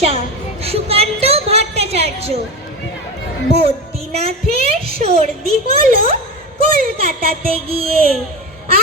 চিকিৎসা সুকান্ত ভট্টাচার্য। বদ্রীনাথের সর্দি হলো কলকাতাতে গিয়ে,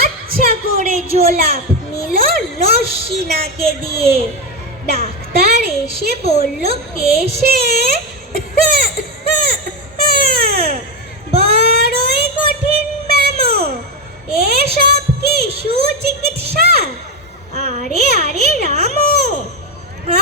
আচ্ছা করে জোলাপ নিল নসিনাকে দিয়ে। ডাক্তার এসে বলল কেসে বড়ই কঠিন ব্যামো, এসব কি সুচিকিৎসা? আরে আরে রামো,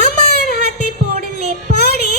আমার হাতে পড়লে পরে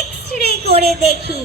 এক্সরে করে দেখি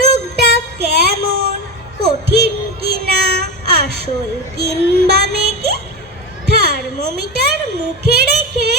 রোগটা কেমন, কঠিন কিনা আসল কিংবা মেকি। থার্মোমিটার মুখে রেখে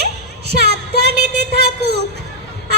সাবধানেতে থাকুক,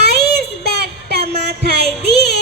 আইস ব্যাগটা মাথায় দিয়ে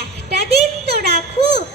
একটা দিন তো রাখুক।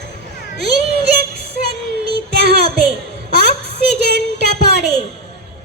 ইঞ্জেকশন নিতে হবে, অক্সিজেনটা পরে,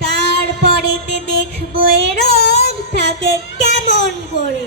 তারপরেতে দেখবো এ রোগ থাকে কেমন করে।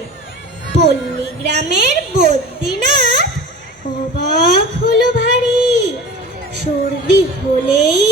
পল্লীগ্রামের বদ্রীনাথ অবাক হলো ভারী, সর্দি হলেই